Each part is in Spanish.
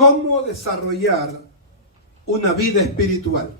¿Cómo desarrollar una vida espiritual?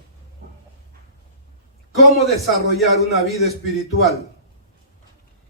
¿Cómo desarrollar una vida espiritual?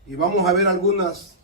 Y vamos a ver algunas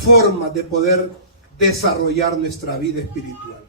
formas de poder desarrollar nuestra vida espiritual.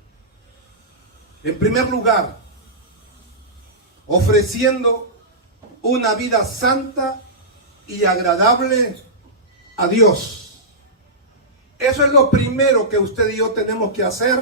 En primer lugar, ofreciendo una vida santa y agradable a Dios. Eso es lo primero que usted y yo tenemos que hacer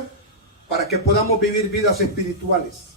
para que podamos vivir vidas espirituales.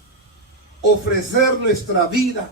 Ofrecer nuestra vida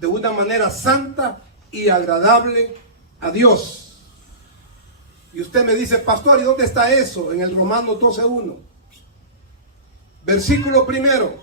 de una manera santa y agradable a Dios. Y usted me dice, pastor, ¿y dónde está eso? En el Romanos 12:1. Versículo primero.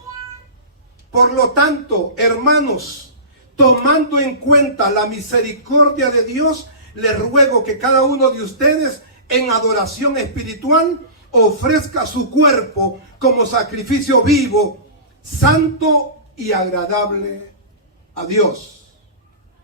Por lo tanto, hermanos, tomando en cuenta la misericordia de Dios, les ruego que cada uno de ustedes en adoración espiritual ofrezca su cuerpo como sacrificio vivo, santo y agradable a Dios.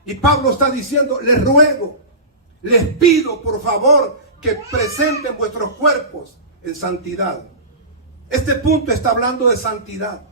Y Pablo está diciendo, les ruego, les pido por favor que presenten vuestros cuerpos en santidad. Este punto está hablando de santidad.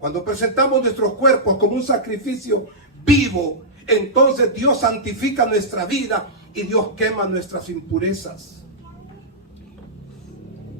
Cuando presentamos nuestros cuerpos como un sacrificio vivo, entonces Dios santifica nuestra vida y Dios quema nuestras impurezas.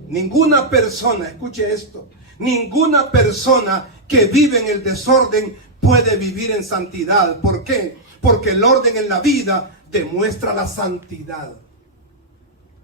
Ninguna persona, escuche esto, ninguna persona que vive en el desorden puede vivir en santidad. ¿Por qué? Porque el orden en la vida demuestra la santidad.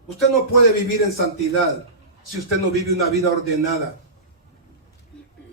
Usted no puede vivir en santidad si usted no vive una vida ordenada.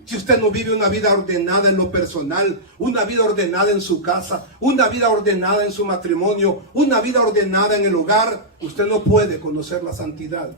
Si usted no vive una vida ordenada en lo personal, una vida ordenada en su casa, una vida ordenada en su matrimonio, una vida ordenada en el hogar, usted no puede conocer la santidad.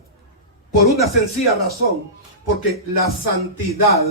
Por una sencilla razón, porque la santidad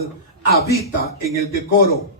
habita en el decoro.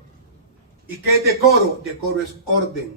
¿Y qué es decoro? Decoro es orden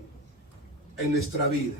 en nuestra vida.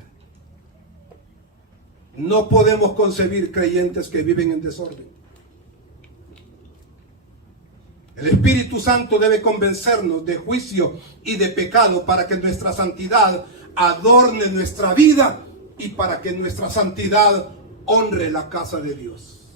No podemos concebir creyentes que viven en desorden. El Espíritu Santo debe convencernos de juicio y de pecado para que nuestra santidad adorne nuestra vida y para que nuestra santidad honre la casa de Dios.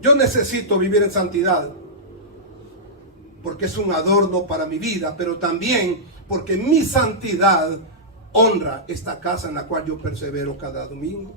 Yo necesito vivir en santidad porque es un adorno para mi vida, pero también porque mi santidad honra esta casa en la cual yo persevero cada domingo.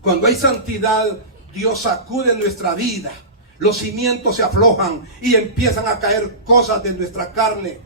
Cuando hay santidad, Dios sacude nuestra vida, los cimientos se aflojan y empiezan a caer cosas de nuestra carne.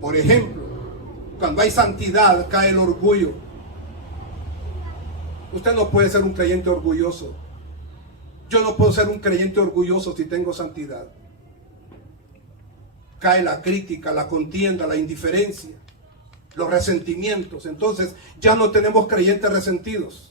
Por ejemplo, cuando hay santidad, cae el orgullo. Usted no puede ser un creyente orgulloso. Yo no puedo ser un creyente orgulloso si tengo santidad. Cae la crítica, la contienda, la indiferencia, los resentimientos. Entonces ya no tenemos creyentes resentidos.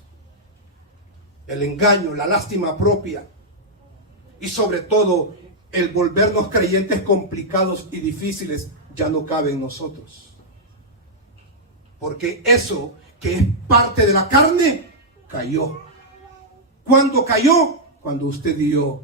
El engaño, la lástima propia y sobre todo el volvernos creyentes complicados y difíciles ya no cabe en nosotros. Porque eso que es parte de la carne cayó. ¿Cuándo cayó? Cuando usted y yo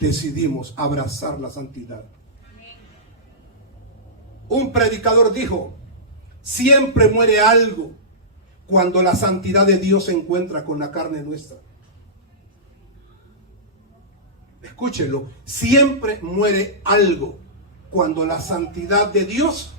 decidimos abrazar la santidad. Un predicador dijo, siempre muere algo cuando la santidad de Dios se encuentra con la carne nuestra. Escúchelo, siempre muere algo cuando la santidad de Dios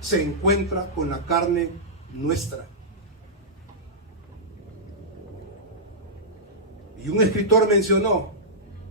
se encuentra con la carne nuestra. Y un escritor mencionó,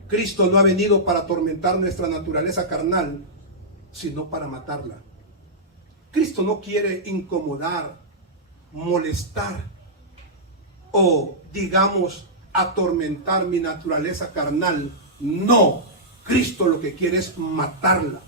Cristo no ha venido para atormentar nuestra naturaleza carnal, sino para matarla. Cristo no quiere incomodar, molestar o, digamos, atormentar mi naturaleza carnal. No, Cristo lo que quiere es matarla.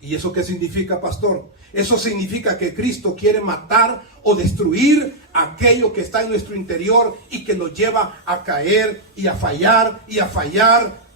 ¿Y eso qué significa, pastor? Eso significa que Cristo quiere matar o destruir aquello que está en nuestro interior y que nos lleva a caer y a fallar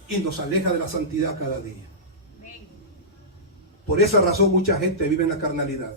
y nos aleja de la santidad cada día. Por esa razón mucha gente vive en la carnalidad.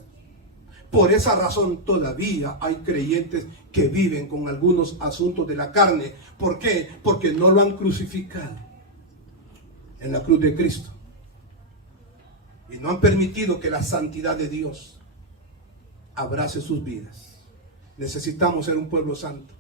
Por esa razón todavía hay creyentes que viven con algunos asuntos de la carne. ¿Por qué? Porque no lo han crucificado en la cruz de Cristo. Y no han permitido que la santidad de Dios abrace sus vidas. necesitamos ser un pueblo santo.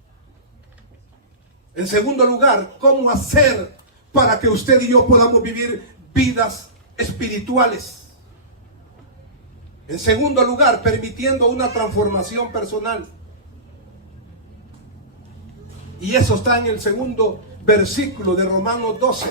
En segundo lugar, ¿cómo hacer para que usted y yo podamos vivir vidas espirituales? En segundo lugar, permitiendo una transformación personal. Y eso está en el segundo versículo de Romanos 12.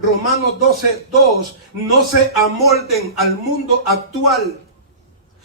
Romanos 12:2. No se amolden al mundo actual,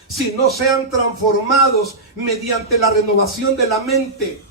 sino sean transformados mediante la renovación de la mente.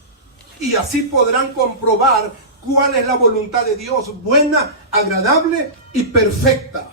Y así podrán comprobar cuál es la voluntad de Dios, buena, agradable y perfecta.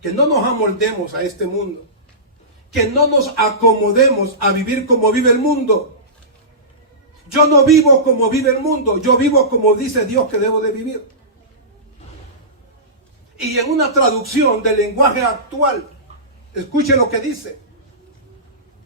Que no nos amoldemos a este mundo. Que no nos acomodemos a vivir como vive el mundo. Yo no vivo como vive el mundo, yo vivo como dice Dios que debo de vivir. Y en una traducción del lenguaje actual, escuche lo que dice: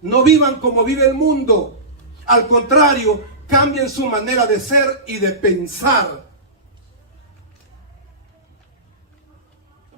no vivan como vive el mundo, al contrario, cambien su manera de ser y de pensar.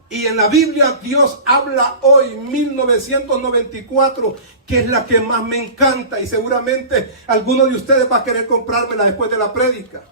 Y en la Biblia Dios habla hoy, 1994, que es la que más me encanta, y seguramente alguno de ustedes va a querer comprármela después de la prédica.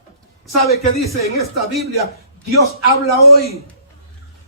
¿Sabe qué dice en esta Biblia? Dios habla hoy: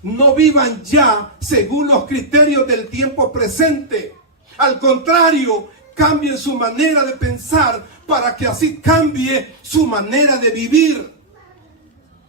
no vivan ya según los criterios del tiempo presente. Al contrario, cambien su manera de pensar para que así cambie su manera de vivir.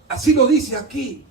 Así lo dice aquí.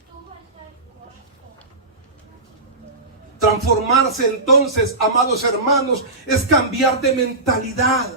Transformarse entonces, amados hermanos, es cambiar de mentalidad.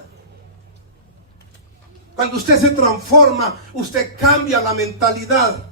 Cuando usted se transforma, usted cambia la mentalidad.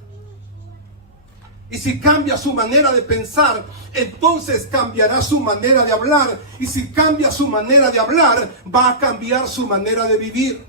Y si cambia su manera de pensar, entonces cambiará su manera de hablar. Y si cambia su manera de hablar, va a cambiar su manera de vivir.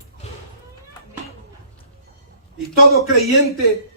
Y todo creyente,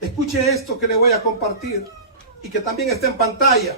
escuche esto que le voy a compartir y que también está en pantalla.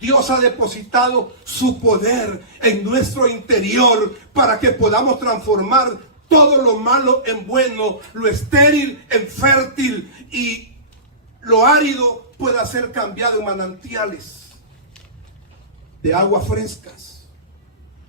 Dios ha depositado su poder en nuestro interior para que podamos transformar todo lo malo en bueno, lo estéril en fértil y lo árido pueda ser cambiado en manantiales de aguas frescas.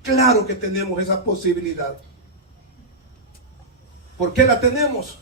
Claro que tenemos esa posibilidad. ¿Por qué la tenemos?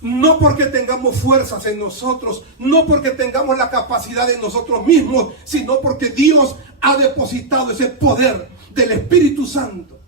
No porque tengamos fuerzas en nosotros, no porque tengamos la capacidad en nosotros mismos, sino porque Dios ha depositado ese poder del Espíritu Santo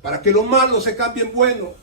para que lo malo se cambie en bueno,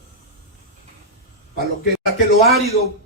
para que lo árido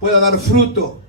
pueda dar fruto.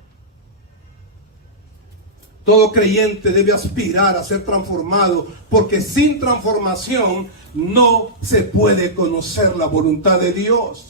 Todo creyente debe aspirar a ser transformado, porque sin transformación no se puede conocer la voluntad de Dios.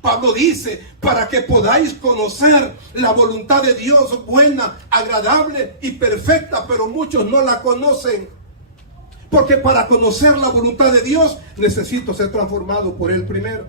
Pablo dice, para que podáis conocer la voluntad de Dios buena, agradable y perfecta, pero muchos no la conocen. Porque para conocer la voluntad de Dios necesito ser transformado por Él primero.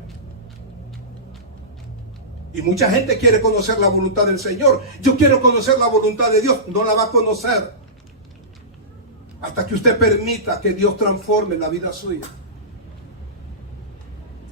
Y mucha gente quiere conocer la voluntad del Señor. Yo quiero conocer la voluntad de Dios. No la va a conocer hasta que usted permita que Dios transforme la vida suya.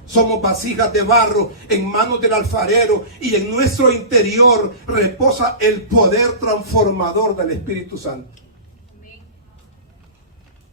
Somos vasijas de barro en manos del alfarero, y en nuestro interior reposa el poder transformador del Espíritu Santo.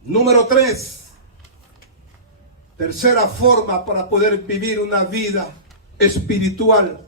Número 3. Tercera forma para poder vivir una vida espiritual: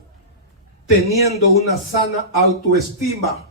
teniendo una sana autoestima.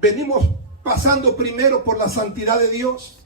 Venimos pasando primero por la santidad de Dios.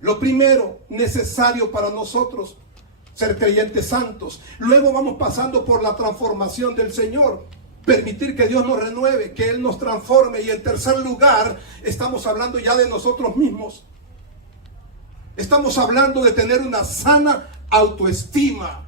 Lo primero necesario para nosotros, ser creyentes santos. Luego vamos pasando por la transformación del Señor, permitir que Dios nos renueve, que Él nos transforme. Y en tercer lugar, estamos hablando ya de nosotros mismos. Estamos hablando de tener una sana autoestima.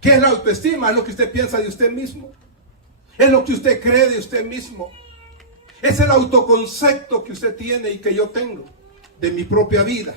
¿Qué es la autoestima? Es lo que usted piensa de usted mismo. Es lo que usted cree de usted mismo. Es el autoconcepto que usted tiene y que yo tengo de mi propia vida.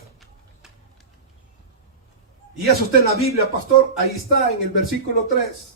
Y eso está en la Biblia, pastor. Ahí está en el versículo 3.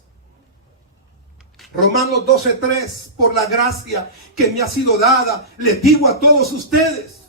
Romanos 12:3. Por la gracia que me ha sido dada, les digo a todos ustedes: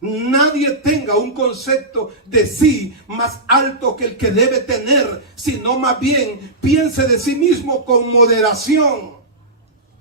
nadie tenga un concepto de sí más alto que el que debe tener, sino más bien piense de sí mismo con moderación,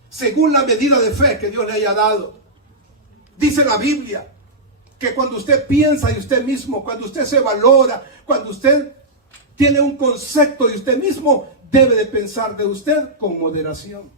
según la medida de fe que Dios le haya dado. Dice la Biblia que cuando usted piensa de usted mismo, cuando usted se valora, cuando usted tiene un concepto de usted mismo, debe de pensar de usted con moderación.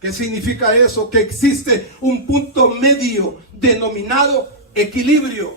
¿Qué significa eso? Que existe un punto medio denominado equilibrio,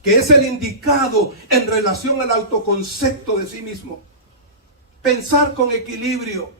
que es el indicado en relación al autoconcepto de sí mismo. Pensar con equilibrio,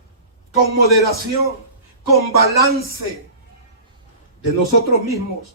con moderación, con balance de nosotros mismos.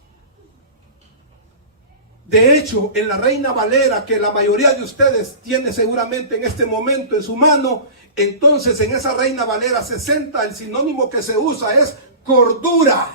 De hecho, en la Reina Valera, que la mayoría de ustedes tiene seguramente en este momento en su mano, entonces en esa Reina Valera 60 el sinónimo que se usa es cordura.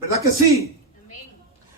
¿Verdad que sí? Amén.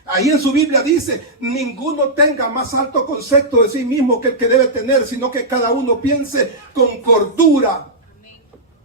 Ahí en su Biblia dice, ninguno tenga más alto concepto de sí mismo que el que debe tener, sino que cada uno piense con cordura. Amén.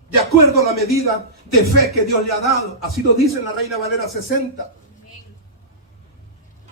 De acuerdo a la medida de fe que Dios le ha dado. Así lo dice en la Reina Valera 60.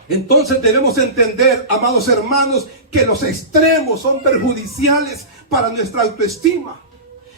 Entonces debemos entender, amados hermanos, que los extremos son perjudiciales para nuestra autoestima.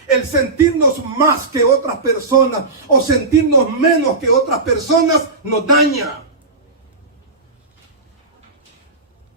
El sentirnos más que otras personas o sentirnos menos que otras personas nos daña.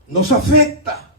Nos afecta.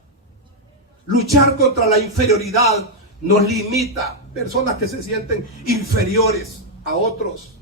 Luchar contra la inferioridad nos limita. Personas que se sienten inferiores a otros.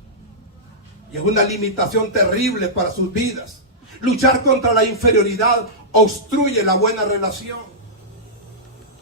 Y es una limitación terrible para sus vidas. Luchar contra la inferioridad obstruye la buena relación.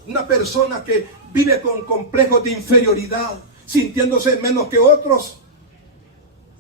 Una persona que vive con complejos de inferioridad, sintiéndose menos que otros,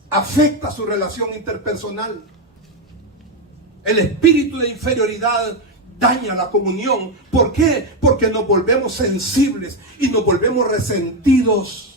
afecta su relación interpersonal. El espíritu de inferioridad daña la comunión. ¿Por qué? Porque nos volvemos sensibles y nos volvemos resentidos.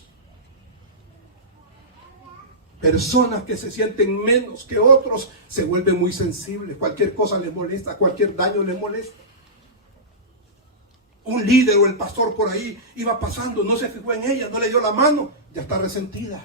Personas que se sienten menos que otros se vuelven muy sensibles. Cualquier cosa les molesta, cualquier daño les molesta. Un líder o el pastor por ahí iba pasando, no se fijó en ella, no le dio la mano, ya está resentida.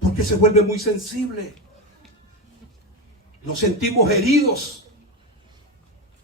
Porque se vuelve muy sensible. Nos sentimos heridos.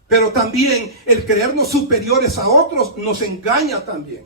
Pero también el creernos superiores a otros nos engaña también.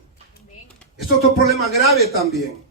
Es otro problema grave también.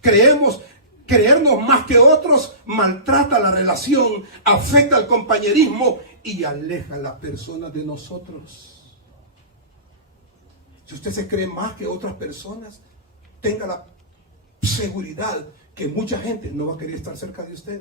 Creernos más que otros maltrata la relación, afecta al compañerismo y aleja a las personas de nosotros. Si usted se cree más que otras personas, tenga la seguridad que mucha gente no va a querer estar cerca de usted.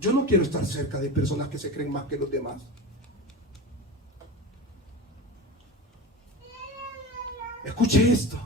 Yo no quiero estar cerca de personas que se creen más que los demás. Escuche esto,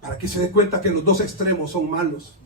para que se dé cuenta que los dos extremos son malos.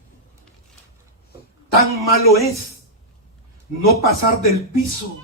Tan malo es no pasar del piso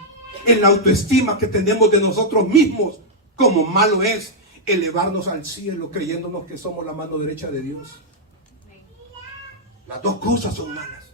en la autoestima que tenemos de nosotros mismos, como malo es elevarnos al cielo creyéndonos que somos la mano derecha de Dios. Las dos cosas son malas.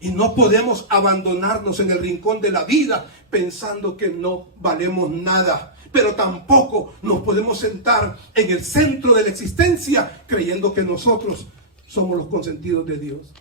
Y no podemos abandonarnos en el rincón de la vida pensando que no valemos nada. Pero tampoco nos podemos sentar en el centro de la existencia creyendo que nosotros somos los consentidos de Dios.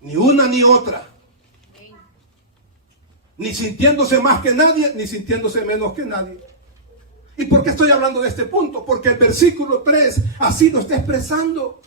Ni una ni otra. Ni sintiéndose más que nadie, ni sintiéndose menos que nadie. ¿Y por qué estoy hablando de este punto? Porque el versículo 3 así lo está expresando.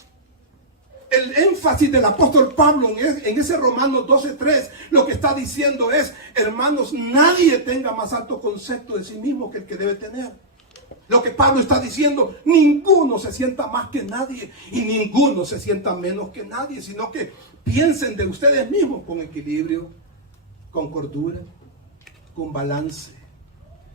El énfasis del apóstol Pablo en ese Romanos 12:3, lo que está diciendo es, hermanos, nadie tenga más alto concepto de sí mismo que el que debe tener. Lo que Pablo está diciendo, ninguno se sienta más que nadie y ninguno se sienta menos que nadie, sino que piensen de ustedes mismos con equilibrio, con cordura, con balance.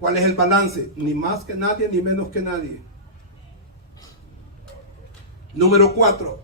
¿Cuál es el balance? Ni más que nadie, ni menos que nadie. Número 4.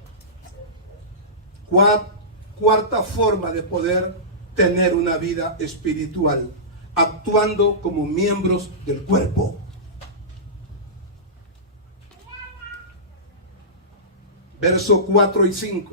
Cuarta forma de poder tener una vida espiritual, actuando como miembros del cuerpo. Verso 4 y 5.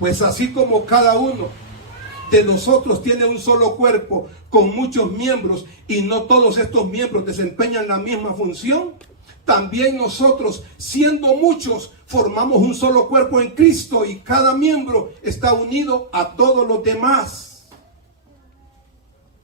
Pues así como cada uno de nosotros tiene un solo cuerpo con muchos miembros y no todos estos miembros desempeñan la misma función, también nosotros, siendo muchos, formamos un solo cuerpo en Cristo y cada miembro está unido a todos los demás.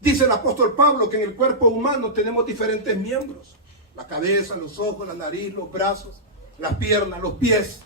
Dice el apóstol Pablo que en el cuerpo humano tenemos diferentes miembros. La cabeza, los ojos, la nariz, los brazos, las piernas, los pies,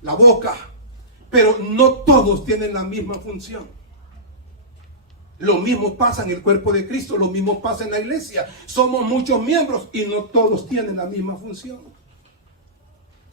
la boca. Pero no todos tienen la misma función. Lo mismo pasa en el cuerpo de Cristo, lo mismo pasa en la iglesia. Somos muchos miembros y no todos tienen la misma función.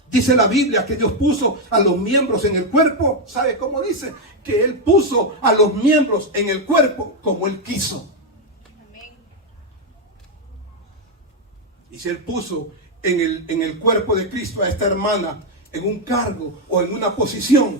Dice la Biblia que Dios puso a los miembros en el cuerpo. ¿Sabe cómo dice? Que Él puso a los miembros en el cuerpo como Él quiso. Amén. Y si Él puso en el cuerpo de Cristo a esta hermana en un cargo o en una posición,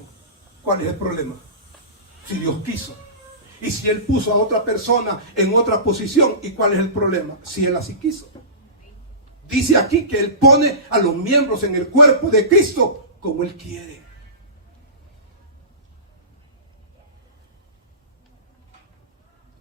¿cuál es el problema? Si Dios quiso. Y si Él puso a otra persona en otra posición, ¿y cuál es el problema? Si Él así quiso. Dice aquí que Él pone a los miembros en el cuerpo de Cristo como Él quiere.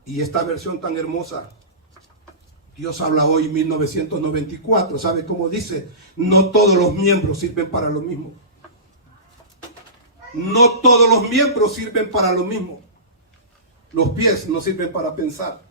Y esta versión tan hermosa, Dios habla hoy 1994, ¿sabe cómo dice? No todos los miembros sirven para lo mismo. No todos los miembros sirven para lo mismo. Los pies no sirven para pensar,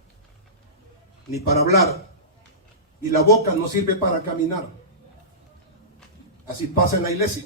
ni para hablar. Y la boca no sirve para caminar. Así pasa en la iglesia.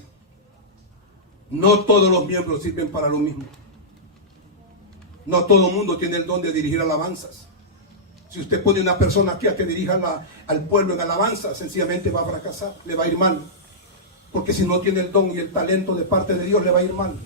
No todos los miembros sirven para lo mismo. No todo el mundo tiene el don de dirigir alabanzas. Si usted pone una persona aquí a que dirija al pueblo en alabanza, sencillamente va a fracasar, le va a ir mal. Porque si no tiene el don y el talento de parte de Dios, le va a ir mal.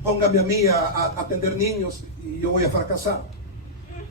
Póngame a mí a atender niños y yo voy a fracasar.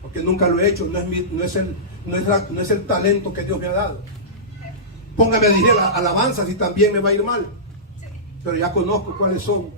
Porque nunca lo he hecho, no es el talento que Dios me ha dado. Póngame a dirigir alabanzas y también me va a ir mal. Pero ya conozco cuáles son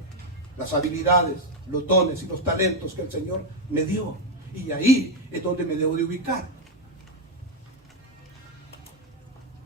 las habilidades, los dones y los talentos que el Señor me dio. Y ahí es donde me debo de ubicar.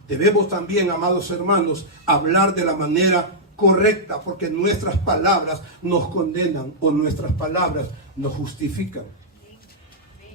Debemos también, amados hermanos, hablar de la manera correcta, porque nuestras palabras nos condenan o nuestras palabras nos justifican.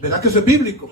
¿Verdad que eso es bíblico?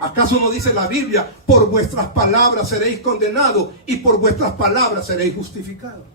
¿Acaso no dice la Biblia, por vuestras palabras seréis condenados y por vuestras palabras seréis justificados?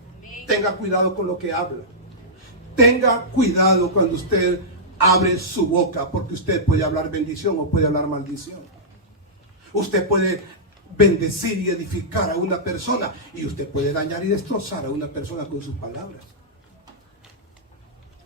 Tenga cuidado con lo que habla. Tenga cuidado cuando usted abre su boca, porque usted puede hablar bendición o puede hablar maldición. Usted puede bendecir y edificar a una persona y usted puede dañar y destrozar a una persona con sus palabras.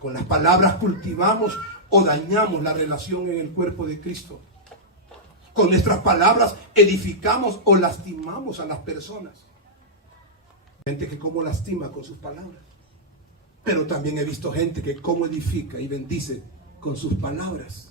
Con las palabras cultivamos o dañamos la relación en el cuerpo de Cristo. Con nuestras palabras edificamos o lastimamos a las personas. Gente que como lastima con sus palabras. Pero también he visto gente que como edifica y bendice con sus palabras.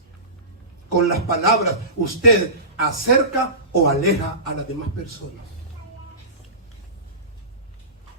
Con las palabras usted acerca o aleja a las demás personas.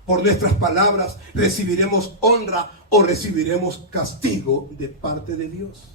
Por nuestras palabras recibiremos honra o recibiremos castigo de parte de Dios.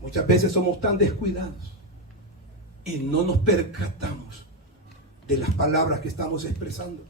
Muchas veces somos tan descuidados y no nos percatamos de las palabras que estamos expresando.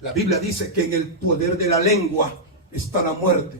La Biblia dice que en el poder de la lengua está la muerte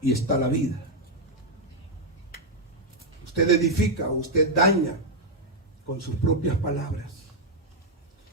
y está la vida. Usted edifica o usted daña con sus propias palabras.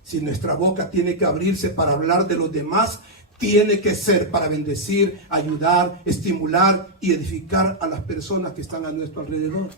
Si nuestra boca tiene que abrirse para hablar de los demás, tiene que ser para bendecir, ayudar, estimular y edificar a las personas que están a nuestro alrededor.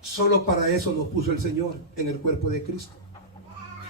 Solo para eso nos puso el Señor en el cuerpo de Cristo.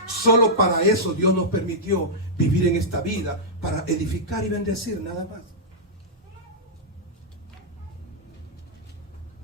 Solo para eso Dios nos permitió vivir en esta vida, para edificar y bendecir, nada más.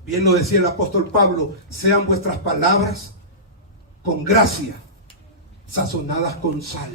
Bien lo decía el apóstol Pablo, sean vuestras palabras con gracia, sazonadas con sal.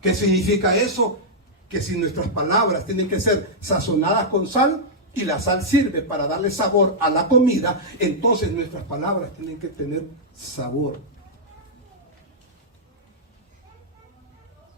¿Qué significa eso? Que si nuestras palabras tienen que ser sazonadas con sal y la sal sirve para darle sabor a la comida, entonces nuestras palabras tienen que tener sabor.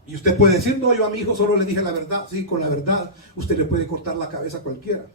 Y usted puede decir, no, yo a mi hijo solo le dije la verdad. Sí, con la verdad usted le puede cortar la cabeza a cualquiera.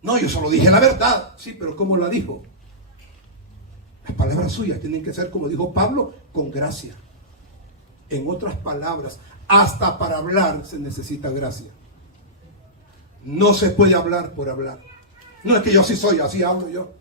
No, yo solo dije la verdad. Sí, pero ¿cómo la dijo? Las palabras suyas tienen que ser, como dijo Pablo, con gracia. En otras palabras, hasta para hablar se necesita gracia. No se puede hablar por hablar. No es que yo así soy, así hablo yo.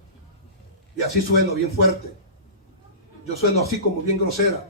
Y así sueno bien fuerte. Yo sueno así como bien grosera.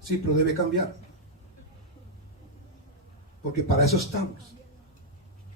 Sí, pero debe cambiar. Porque para eso estamos,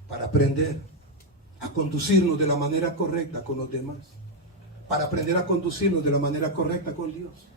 para aprender a conducirnos de la manera correcta con los demás, para aprender a conducirnos de la manera correcta con Dios.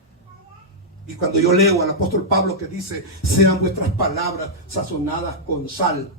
Y cuando yo leo al apóstol Pablo que dice, sean vuestras palabras sazonadas con sal,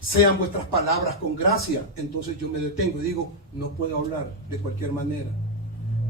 sean vuestras palabras con gracia, entonces yo me detengo y digo, no puedo hablar de cualquier manera.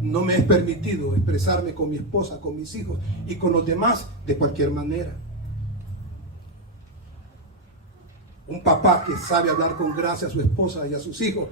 No me es permitido expresarme con mi esposa, con mis hijos y con los demás de cualquier manera. Un papá que sabe hablar con gracia a su esposa y a sus hijos,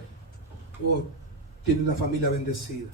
tiene una familia bendecida.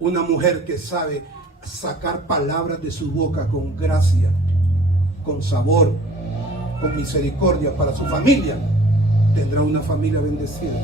Una mujer que sabe sacar palabras de su boca con gracia, con sabor, con misericordia para su familia, tendrá una familia bendecida.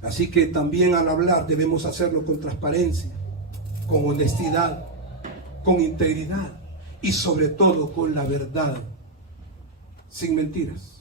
Así que también al hablar debemos hacerlo con transparencia, con honestidad, con integridad y sobre todo con la verdad, sin mentiras.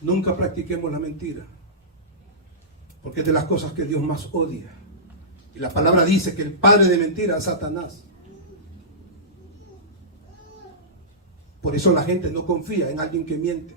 Nunca practiquemos la mentira, porque es de las cosas que Dios más odia. Y la palabra dice que el padre de mentira es Satanás. Por eso la gente no confía en alguien que miente.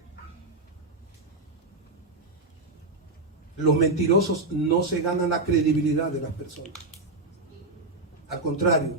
Los mentirosos no se ganan la credibilidad de las personas. Al contrario,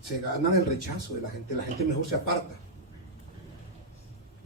se ganan el rechazo de la gente. La gente mejor se aparta.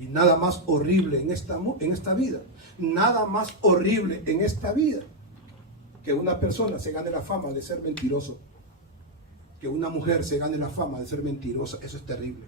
Y nada más horrible en esta vida, nada más horrible en esta vida, que una persona se gane la fama de ser mentiroso, que una mujer se gane la fama de ser mentirosa. Eso es terrible.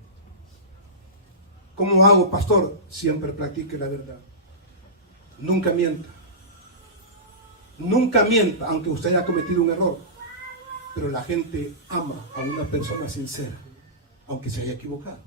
¿Cómo hago, pastor? Siempre practique la verdad. Nunca mienta. Nunca mienta, aunque usted haya cometido un error. Pero la gente ama a una persona sincera, aunque se haya equivocado.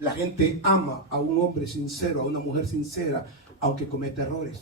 La gente ama a un hombre sincero, a una mujer sincera, aunque cometa errores.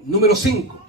Número 5.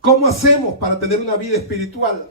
¿Cómo hacemos para tener una vida espiritual?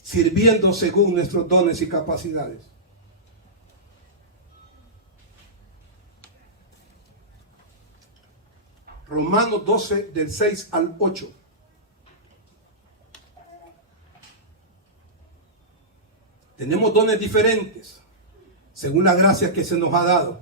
Sirviendo según nuestros dones y capacidades. Romanos 12, del 6 al 8. Tenemos dones diferentes, según la gracia que se nos ha dado.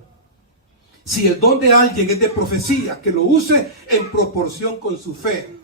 Si el don de alguien es de profecía, que lo use en proporción con su fe.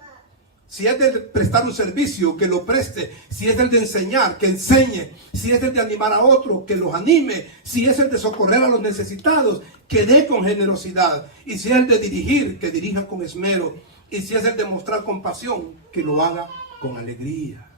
Si es de prestar un servicio, que lo preste. Si es el de enseñar, que enseñe. Si es el de animar a otros, que los anime. Si es el de socorrer a los necesitados, que dé con generosidad. Y si es el de dirigir, que dirija con esmero. Y si es el de mostrar compasión, que lo haga con alegría.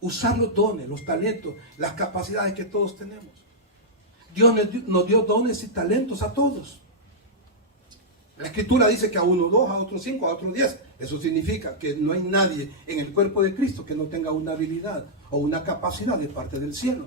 Usar los dones, los talentos, las capacidades que todos tenemos. Dios nos dio dones y talentos a todos. La Escritura dice que a uno 2, a otro 5, a otro 10. Eso significa que no hay nadie en el cuerpo de Cristo que no tenga una habilidad o una capacidad de parte del cielo.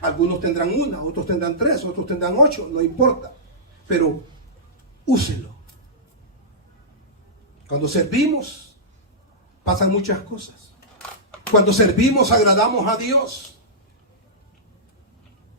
Algunos tendrán 1, otros tendrán 3, otros tendrán 8, no importa. Pero úselo. Cuando servimos, pasan muchas cosas. Cuando servimos, agradamos a Dios.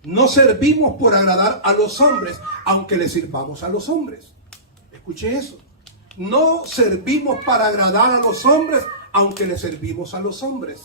No servimos por agradar a los hombres, aunque le sirvamos a los hombres. Escuche eso. No servimos para agradar a los hombres, aunque le servimos a los hombres.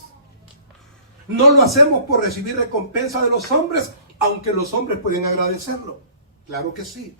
No lo hacemos por recibir recompensa de los hombres, aunque los hombres pueden agradecerlo. Claro que sí.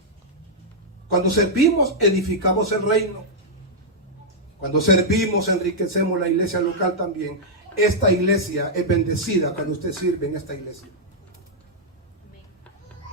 Cuando servimos, edificamos el reino. Cuando servimos, enriquecemos la iglesia local también. Esta iglesia es bendecida cuando usted sirve en esta iglesia.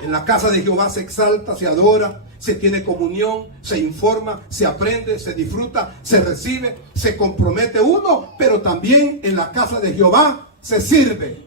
En la casa de Jehová se exalta, se adora, se tiene comunión, se informa, se aprende, se disfruta, se recibe, se compromete uno, pero también en la casa de Jehová se sirve.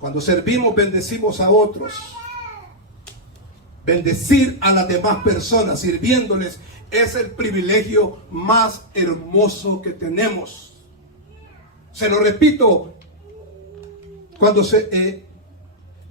Cuando servimos, bendecimos a otros. Bendecir a las demás personas, sirviéndoles, es el privilegio más hermoso que tenemos. Se lo repito, cuando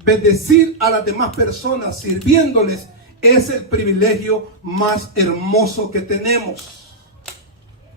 bendecir a las demás personas, sirviéndoles, es el privilegio más hermoso que tenemos.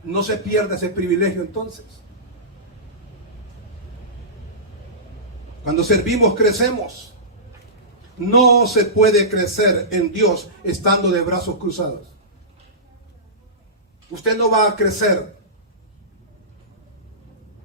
No se pierda ese privilegio entonces. Cuando servimos, crecemos. No se puede crecer en Dios estando de brazos cruzados. Usted no va a crecer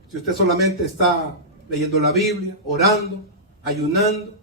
si usted solamente está leyendo la Biblia, orando, ayunando.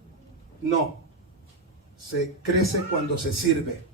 No, se crece cuando se sirve.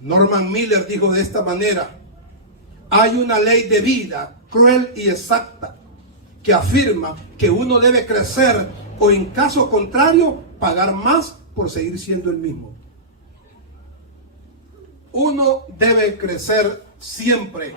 Norman Miller dijo de esta manera: hay una ley de vida cruel y exacta que afirma que uno debe crecer o, en caso contrario, pagar más por seguir siendo el mismo. Uno debe crecer siempre,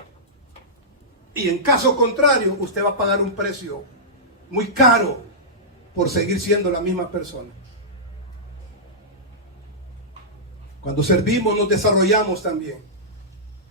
y en caso contrario usted va a pagar un precio muy caro por seguir siendo la misma persona. Cuando servimos nos desarrollamos también.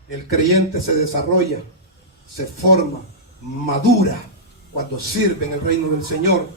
El creyente se desarrolla, se forma, madura cuando sirve en el reino del Señor.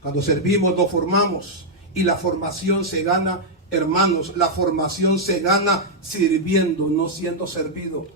Cuando servimos nos formamos, y la formación se gana, hermanos, la formación se gana sirviendo, no siendo servido.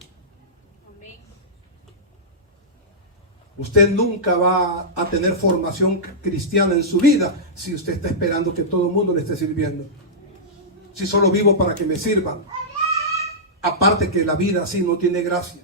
Usted nunca va a tener formación cristiana en su vida si usted está esperando que todo el mundo le esté sirviendo. Si solo vivo para que me sirvan. Aparte que la vida así no tiene gracia.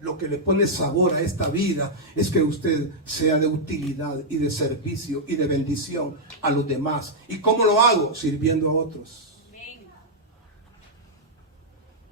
Lo que le pone sabor a esta vida es que usted sea de utilidad y de servicio y de bendición a los demás. ¿Y cómo lo hago? Sirviendo a otros.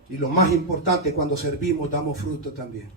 Y lo más importante, cuando servimos damos fruto también.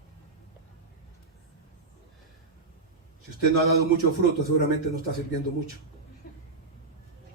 Si usted no ha dado mucho fruto, seguramente no está sirviendo mucho.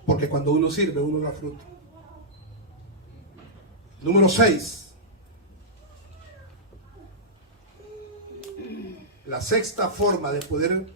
Porque cuando uno sirve, uno da fruto. Número 6. La sexta forma de poder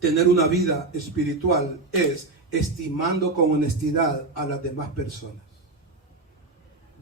tener una vida espiritual es estimando con honestidad a las demás personas.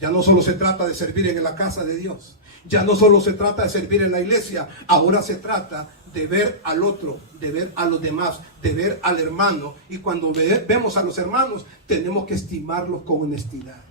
Ya no solo se trata de servir en la casa de Dios. Ya no solo se trata de servir en la iglesia. Ahora se trata de ver al otro, de ver a los demás, de ver al hermano. Y cuando vemos a los hermanos, tenemos que estimarlos con honestidad.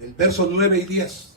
El verso 9 y 10.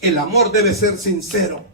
El amor debe ser sincero.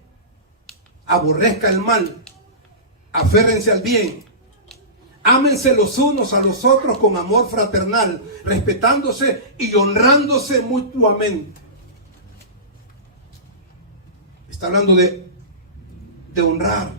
Aborrezca el mal. Aférrense al bien. Ámense los unos a los otros con amor fraternal, respetándose y honrándose mutuamente. Está hablando de honrar.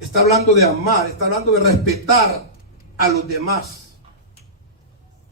Está hablando de amar. Está hablando de respetar a los demás.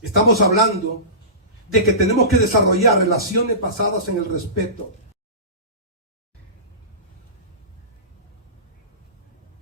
Estamos hablando de que tenemos que desarrollar relaciones basadas en el respeto.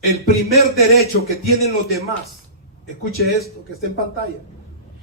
El primer derecho que tienen los demás, escuche esto que está en pantalla.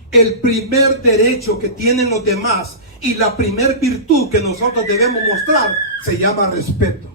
El primer derecho que tienen los demás y la primer virtud que nosotros debemos mostrar se llama respeto.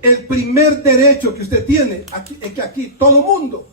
El primer derecho que usted tiene aquí, es que aquí todo mundo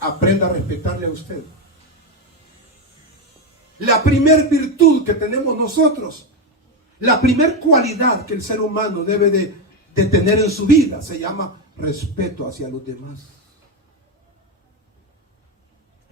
aprenda a respetarle a usted. La primer virtud que tenemos nosotros, la primer cualidad que el ser humano debe de tener en su vida se llama respeto hacia los demás.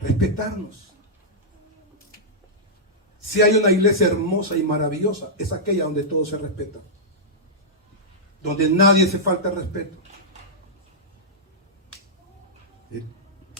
Respetarnos. Si hay una iglesia hermosa y maravillosa, es aquella donde todos se respetan, donde nadie se falta el respeto.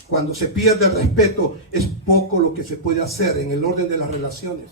Cuando se pierde el respeto, es poco lo que se puede hacer en el orden de las relaciones.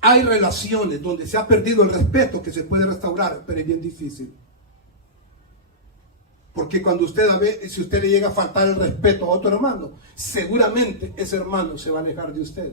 Hay relaciones donde se ha perdido el respeto que se puede restaurar, pero es bien difícil. Porque cuando si usted le llega a faltar el respeto a otro hermano, seguramente ese hermano se va a alejar de usted.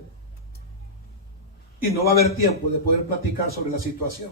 Y no va a haber tiempo de poder platicar sobre la situación.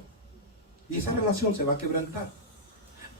Y esa relación se va a quebrantar.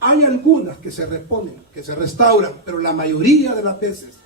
Hay algunas que se reponen, que se restauran, pero la mayoría de las veces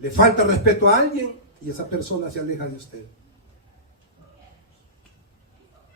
le falta respeto a alguien y esa persona se aleja de usted.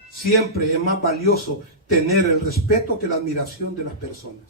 Siempre es más valioso tener el respeto que la admiración de las personas.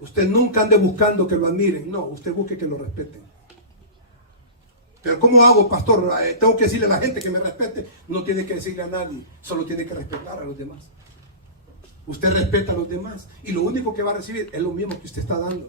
Usted nunca ande buscando que lo admiren, no, usted busque que lo respeten. Pero ¿cómo hago, pastor? Tengo que decirle a la gente que me respete. No tiene que decirle a nadie, solo tiene que respetar a los demás. Usted respeta a los demás y lo único que va a recibir es lo mismo que usted está dando.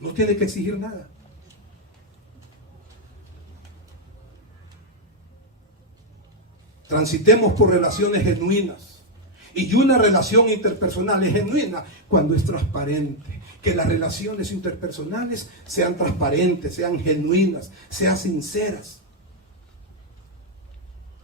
No tiene que exigir nada. Transitemos por relaciones genuinas. Y una relación interpersonal es genuina cuando es transparente. Que las relaciones interpersonales sean transparentes, sean genuinas, sean sinceras.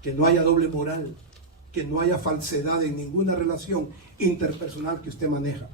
Que no haya doble moral, que no haya falsedad en ninguna relación interpersonal que usted maneja.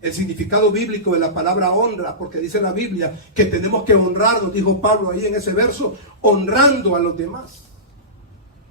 El significado bíblico de la palabra honra, porque dice la Biblia que tenemos que honrarnos, dijo Pablo ahí en ese verso, honrando a los demás.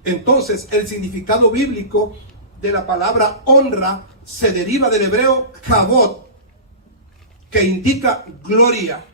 Entonces, el significado bíblico de la palabra honra se deriva del hebreo kavod, que indica gloria.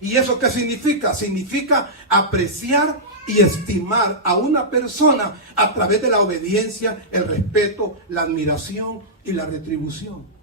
¿Y eso qué significa? Significa apreciar y estimar a una persona a través de la obediencia, el respeto, la admiración y la retribución.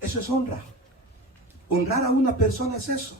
Eso es honra. Honrar a una persona es eso.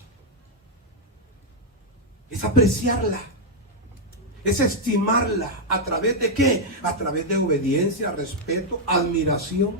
Es apreciarla. Es estimarla. ¿A través de qué? A través de obediencia, respeto, admiración.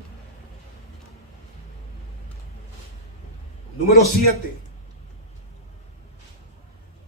Número 7.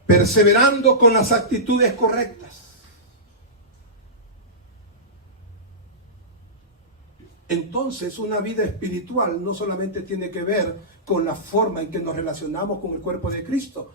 Perseverando con las actitudes correctas. Entonces, una vida espiritual no solamente tiene que ver con la forma en que nos relacionamos con el cuerpo de Cristo,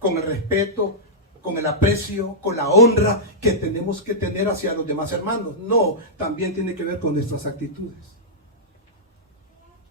con el respeto, con el aprecio, con la honra que tenemos que tener hacia los demás hermanos. No, también tiene que ver con nuestras actitudes.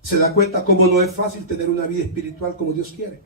¿Se da cuenta cómo no es fácil tener una vida espiritual como Dios quiere?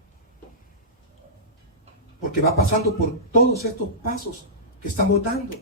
Porque va pasando por todos estos pasos que estamos dando.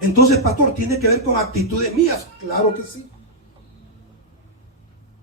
Entonces, pastor, ¿tiene que ver con actitudes mías? Claro que sí.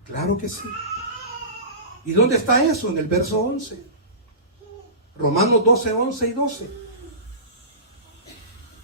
Claro que sí. ¿Y dónde está eso? En el verso 11. Romanos 12, 11 y 12.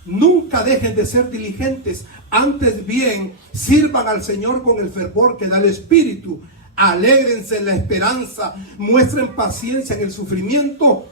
Nunca dejen de ser diligentes, antes bien sirvan al Señor con el fervor que da el Espíritu. Alégrense en la esperanza, muestren paciencia en el sufrimiento,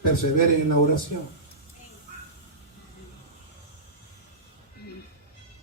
perseveren en la oración.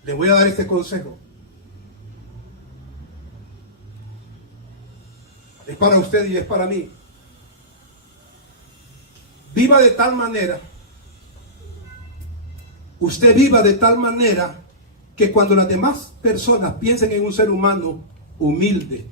Le voy a dar este consejo. Es para usted y es para mí. Viva de tal manera, usted viva de tal manera que cuando las demás personas piensen en un ser humano humilde,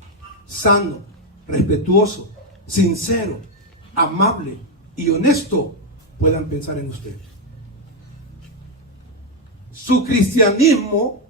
sano, respetuoso, sincero, amable y honesto, puedan pensar en usted. Su cristianismo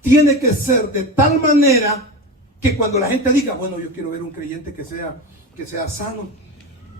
tiene que ser de tal manera que cuando la gente diga, bueno, yo quiero ver un creyente que sea sano,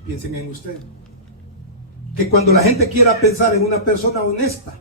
piensen en usted. Que cuando la gente quiera pensar en una persona honesta,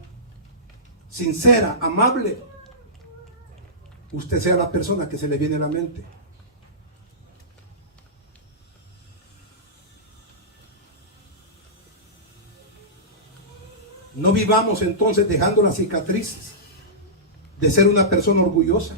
sincera, amable, usted sea la persona que se le viene a la mente. No vivamos entonces dejando las cicatrices de ser una persona orgullosa,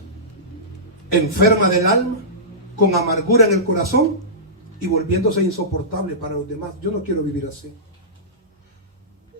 enferma del alma, con amargura en el corazón y volviéndose insoportable para los demás. Yo no quiero vivir así.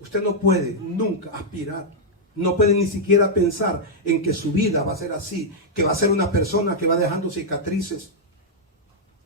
Usted no puede nunca aspirar, no puede ni siquiera pensar en que su vida va a ser así, que va a ser una persona que va dejando cicatrices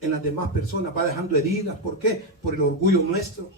en las demás personas, va dejando heridas. ¿Por qué? Por el orgullo nuestro.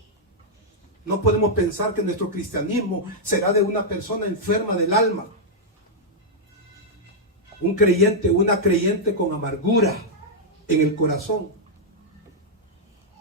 No podemos pensar que nuestro cristianismo será de una persona enferma del alma. Un creyente, una creyente con amargura en el corazón.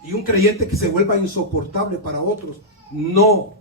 Y un creyente que se vuelva insoportable para otros. No.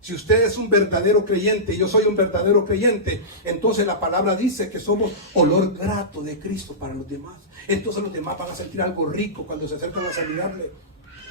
Si usted es un verdadero creyente, yo soy un verdadero creyente, entonces la palabra dice que somos olor grato de Cristo para los demás. Entonces los demás van a sentir algo rico cuando se acercan a saludarle.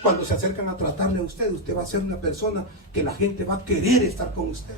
Cuando se acercan a tratarle a usted, usted va a ser una persona que la gente va a querer estar con usted.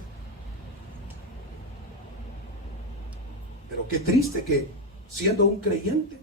Pero qué triste que siendo un creyente,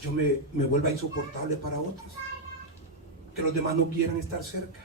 yo me vuelva insoportable para otros. Que los demás no quieran estar cerca.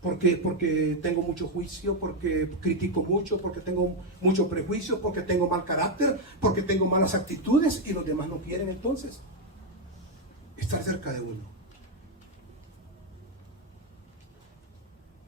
Porque tengo mucho juicio, porque critico mucho, porque tengo mucho prejuicio, porque tengo mal carácter, porque tengo malas actitudes y los demás no quieren entonces estar cerca de uno.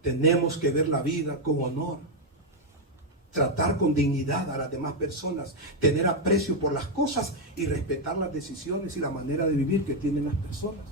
Tenemos que ver la vida con honor, tratar con dignidad a las demás personas, tener aprecio por las cosas y respetar las decisiones y la manera de vivir que tienen las personas.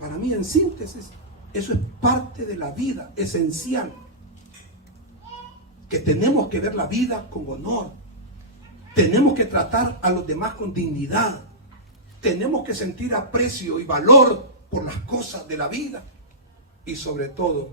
Para mí, en síntesis, Eso es parte de la vida, esencial. Que tenemos que ver la vida con honor. Tenemos que tratar a los demás con dignidad. Tenemos que sentir aprecio y valor por las cosas de la vida. Y sobre todo,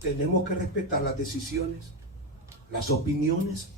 tenemos que respetar las decisiones, las opiniones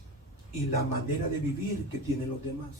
y la manera de vivir que tienen los demás.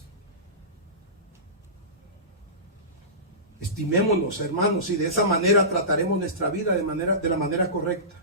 Estimémonos, hermanos, y de esa manera trataremos nuestra vida de la manera correcta.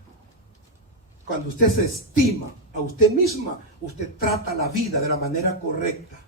Cuando usted se estima a usted misma, usted trata la vida de la manera correcta.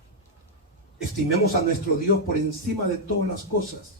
Estimemos a nuestro Dios por encima de todas las cosas.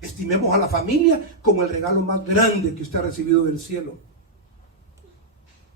Estimemos a la familia como el regalo más grande que usted ha recibido del cielo.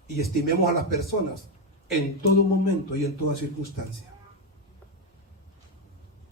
Y estimemos a las personas en todo momento y en toda circunstancia.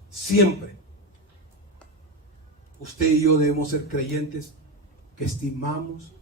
Siempre. Usted y yo debemos ser creyentes que estimamos,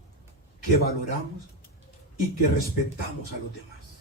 que valoramos y que respetamos a los demás.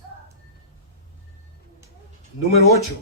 Número 8.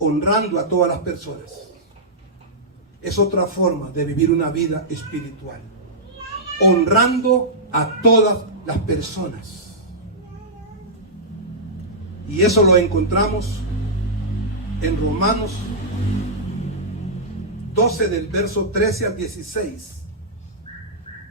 Honrando a todas las personas. Es otra forma de vivir una vida espiritual. Honrando a todas las personas. Y eso lo encontramos en Romanos 12 del verso 13 al 16.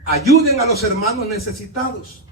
Ayuden a los hermanos necesitados.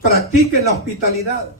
Practiquen la hospitalidad.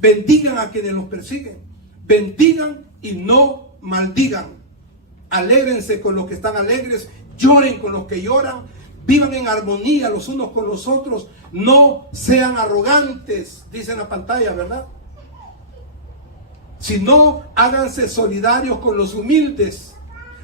Bendigan a quienes los persiguen. Bendigan y no maldigan. Alégrense con los que están alegres. Lloren con los que lloran. Vivan en armonía los unos con los otros. No sean arrogantes, dice en la pantalla, ¿verdad? Sino háganse solidarios con los humildes.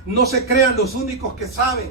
No se crean los únicos que saben.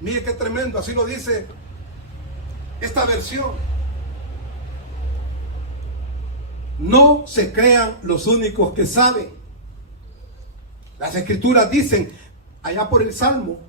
Mire qué tremendo, así lo dice esta versión. No se crean los únicos que saben. Las escrituras dicen, allá por el Salmo,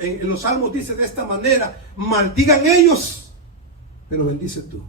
en los Salmos dice de esta manera: maldigan ellos, pero bendice tú.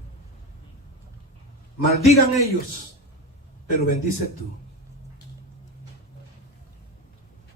Maldigan ellos, pero bendice tú.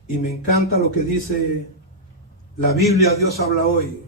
Y me encanta lo que dice la Biblia. Dios habla hoy.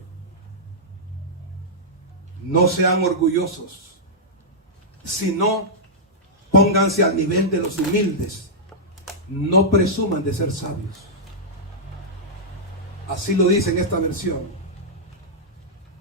No sean orgullosos, sino pónganse al nivel de los humildes. No presuman de ser sabios. Así lo dice en esta versión.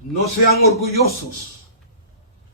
No sean orgullosos,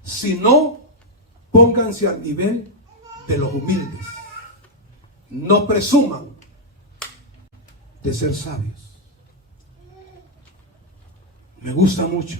sino pónganse al nivel de los humildes. No presuman de ser sabios. Me gusta mucho.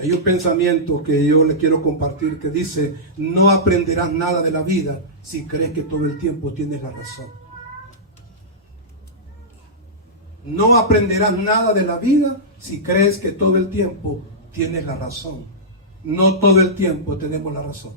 Hay un pensamiento que yo le quiero compartir que dice: no aprenderás nada de la vida si crees que todo el tiempo tienes la razón. No aprenderás nada de la vida si crees que todo el tiempo tienes la razón. No todo el tiempo tenemos la razón.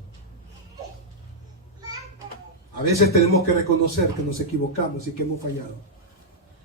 A veces tenemos que reconocer que nos equivocamos y que hemos fallado.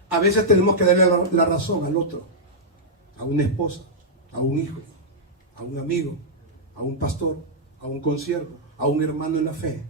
A veces tenemos que darle la razón al otro, a una esposa, a un hijo, a un amigo, a un pastor, a un consiervo, a un hermano en la fe.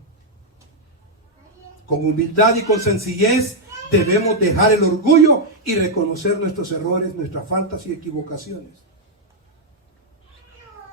Con humildad y con sencillez debemos dejar el orgullo y reconocer nuestros errores, nuestras faltas y equivocaciones.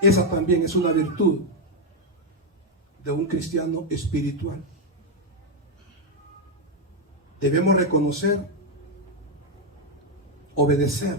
Esa también es una virtud de un cristiano espiritual. Debemos reconocer, obedecer,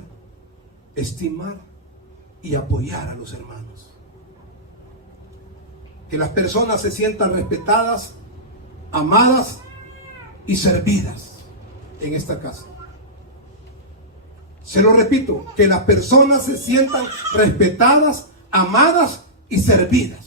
estimar y apoyar a los hermanos. Que las personas se sientan respetadas, amadas y servidas en esta casa. Se lo repito, que las personas se sientan respetadas, amadas y servidas.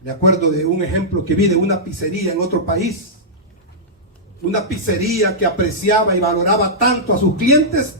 Me acuerdo de un ejemplo que vi de una pizzería en otro país. Una pizzería que apreciaba y valoraba tanto a sus clientes,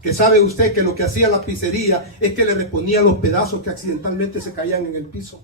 que sabe usted que lo que hacía la pizzería es que le reponía los pedazos que accidentalmente se caían en el piso.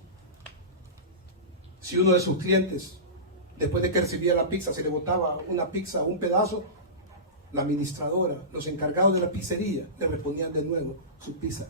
Si uno de sus clientes, después de que recibía la pizza, se le botaba una pizza, un pedazo, la administradora, los encargados de la pizzería, le reponían de nuevo su pizza.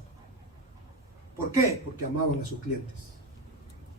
¿Por qué? Porque amaban a sus clientes.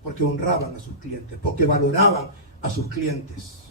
porque honraban a sus clientes, porque valoraban a sus clientes.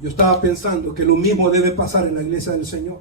Yo estaba pensando que lo mismo debe pasar en la iglesia del Señor.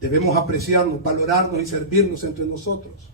Debemos apreciarnos, valorarnos y servirnos entre nosotros.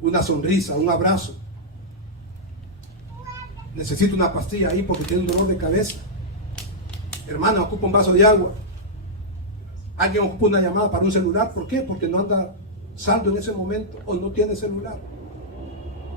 Una sonrisa, un abrazo. Necesito una pastilla ahí porque tiene un dolor de cabeza. Hermana, ocupa un vaso de agua. Alguien ocupa una llamada para un celular. ¿Por qué? Porque no anda saldo en ese momento o no tiene celular.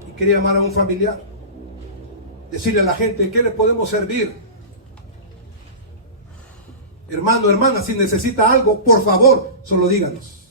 Y quiere llamar a un familiar. Decirle a la gente, ¿en qué le podemos servir? Hermano, hermana, si necesita algo, por favor, solo díganos.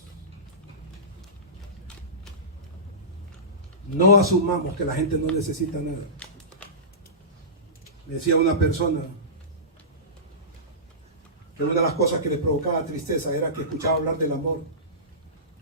No asumamos que la gente no necesita nada. Me decía una persona que una de las cosas que le provocaba tristeza era que escuchaba hablar del amor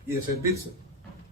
y de servirse.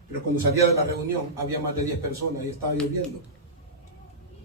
Pero cuando salía de la reunión había más de 10 personas y estaba lloviendo.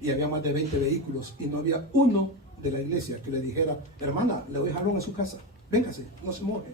Y había más de 20 vehículos y no había uno de la iglesia que le dijera, hermana, le doy jalón a su casa, véngase, no se moje.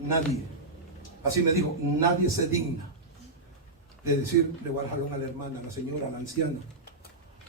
Nadie, así me dijo, nadie se digna de decir, le voy a dar jalón a la hermana, a la señora, a la anciana.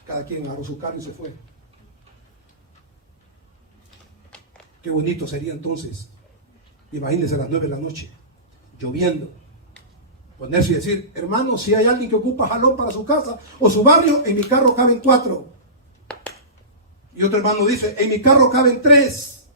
Cada quien agarró su carro y se fue. Qué bonito sería entonces, imagínense a las 9 de la noche, lloviendo, ponerse y decir, hermano, si hay alguien que ocupa jalón para su casa o su barrio, en mi carro caben 4. Y otro hermano dice, en mi carro caben 3.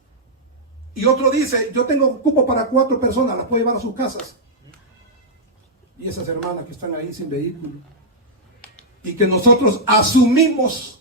Y otro dice, yo tengo cupo para 4 personas, las puedo llevar a sus casas. Y esas hermanas que están ahí sin vehículo. Y que nosotros asumimos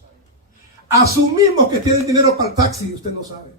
que tienen dinero para el taxi. Usted no sabe.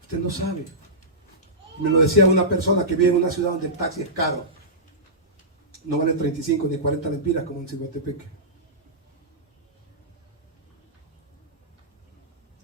Usted no sabe. Me lo decía una persona que vive en una ciudad donde el taxi es caro. No vale 35 ni 40 lempiras como en Ciguatepeque.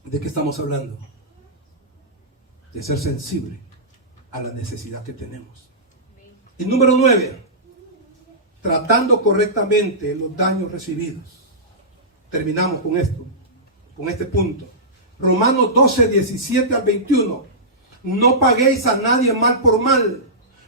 ¿De qué estamos hablando? De ser sensible a la necesidad que tenemos. Y número 9, tratando correctamente los daños recibidos. Terminamos con esto, con este punto. Romanos 12, 17 al 21. No paguéis a nadie mal por mal.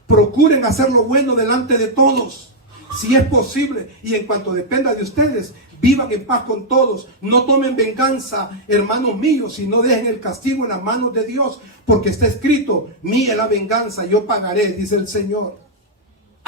Procuren hacer lo bueno delante de todos, si es posible. Y en cuanto dependa de ustedes, vivan en paz con todos. No tomen venganza, hermanos míos, sino dejen el castigo en las manos de Dios. Porque está escrito, mía es la venganza, yo pagaré, dice el Señor.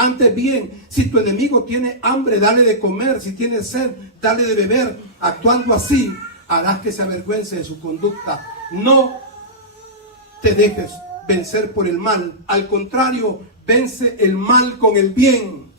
Antes bien, si tu enemigo tiene hambre, dale de comer. Si tiene sed, dale de beber. Actuando así, harás que se avergüence de su conducta. No te dejes vencer por el mal. Al contrario, vence el mal con el bien.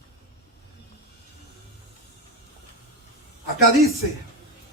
Acá dice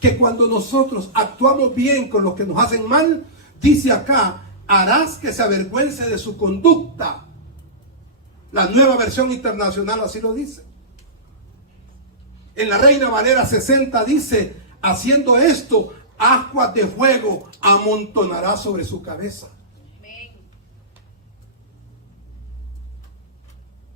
que cuando nosotros actuamos bien con los que nos hacen mal, dice acá, harás que se avergüence de su conducta. La Nueva Versión Internacional así lo dice. En la Reina Valera 60 dice, haciendo esto, aguas de fuego amontonará sobre su cabeza.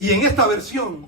Y en esta versión,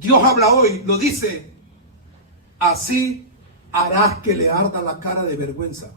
Dios habla hoy, lo dice, así harás que le arda la cara de vergüenza.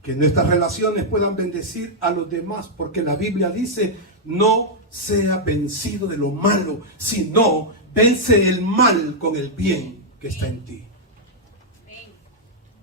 Que nuestras relaciones puedan bendecir a los demás, porque la Biblia dice, no sea vencido de lo malo, sino vence el mal con el bien que está en ti.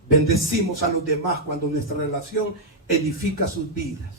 Bendecimos a los demás cuando nuestra relación edifica sus vidas.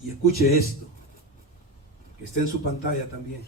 Y escuche esto, que está en su pantalla también.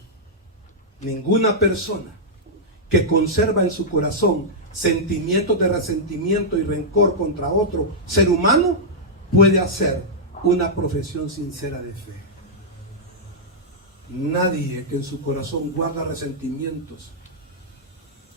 Ninguna persona que conserva en su corazón sentimientos de resentimiento y rencor contra otro ser humano puede hacer una profesión sincera de fe. Nadie que en su corazón guarda resentimientos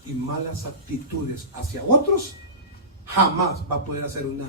y malas actitudes hacia otros jamás va a poder hacer una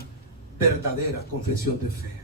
verdadera confesión de fe.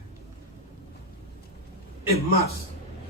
Es más,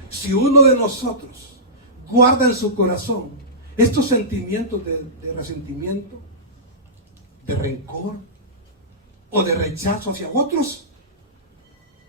si uno de nosotros guarda en su corazón estos sentimientos de resentimiento, de rencor o de rechazo hacia otros,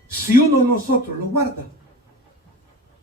si uno de nosotros lo guarda,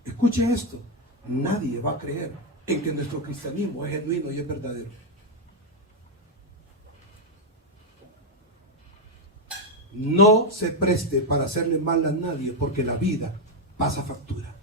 escuche esto, nadie va a creer en que nuestro cristianismo es genuino y es verdadero. No se preste para hacerle mal a nadie, porque la vida pasa factura.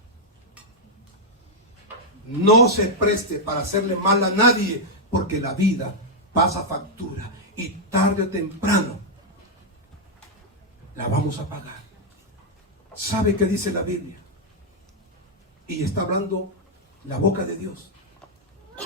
No se preste para hacerle mal a nadie, porque la vida pasa factura. Y tarde o temprano la vamos a pagar. ¿Sabe qué dice la Biblia? Y está hablando la boca de Dios.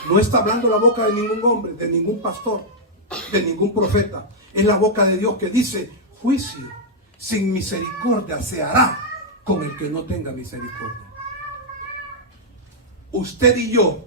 No está hablando la boca de ningún hombre, de ningún pastor, de ningún profeta. Es la boca de Dios que dice: juicio sin misericordia se hará con el que no tenga misericordia. Usted y yo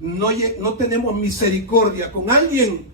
no tenemos misericordia con alguien.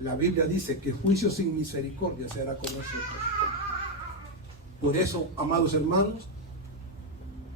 La Biblia dice que juicio sin misericordia se hará con nosotros. Por eso, amados hermanos,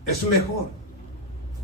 es mejor,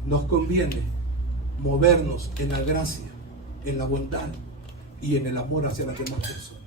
nos conviene movernos en la gracia, en la bondad y en el amor hacia las demás personas.